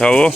হ'ব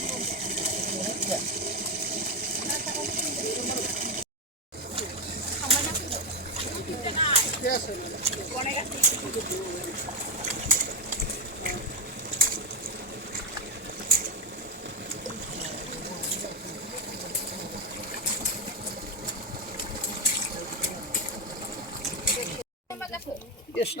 কৃষ্ণ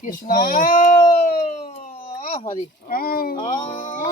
কৃষ্ণ হৰি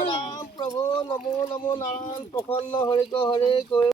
ৰাম প্ৰভু নমো নমো নাৰায়ণ প্ৰসন্ন হৰি হৰে কৈ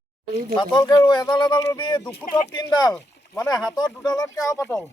পাতলকে ৰু এডাল এডাল ৰুবি 2 ফুটত 3ডাল মানে হাতত 2ডালতকে আৰু পাতল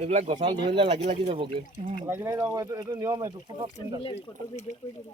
এইবিলাক গছাল ধৰিলে লাগি লাগি যাবগে লাগিলে যাব এইটো নিয়ম 2 ফুটত 3ডাল ফটো ভিডিও কৰি দিব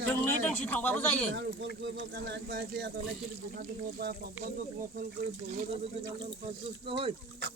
जोंनि दोंसे थांबाबो जायो ৰোপণ কৰিবৰ কাৰণে আগবাঢ়িছে ইয়াত অনেক সম্বন্ধ সমৰ্থন কৰি প্ৰভুদেৱী সন্তুষ্ট হৈ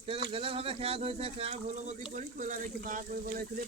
তেওঁ যেনেভাৱে সেৱা ধৰিছে সেৱাৰ ভুলমতি কৰি কইলা দেখি বাহ কৰিব লাগিছিলে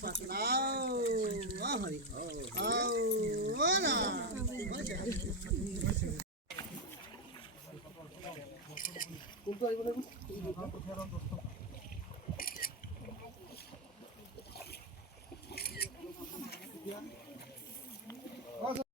কোনটো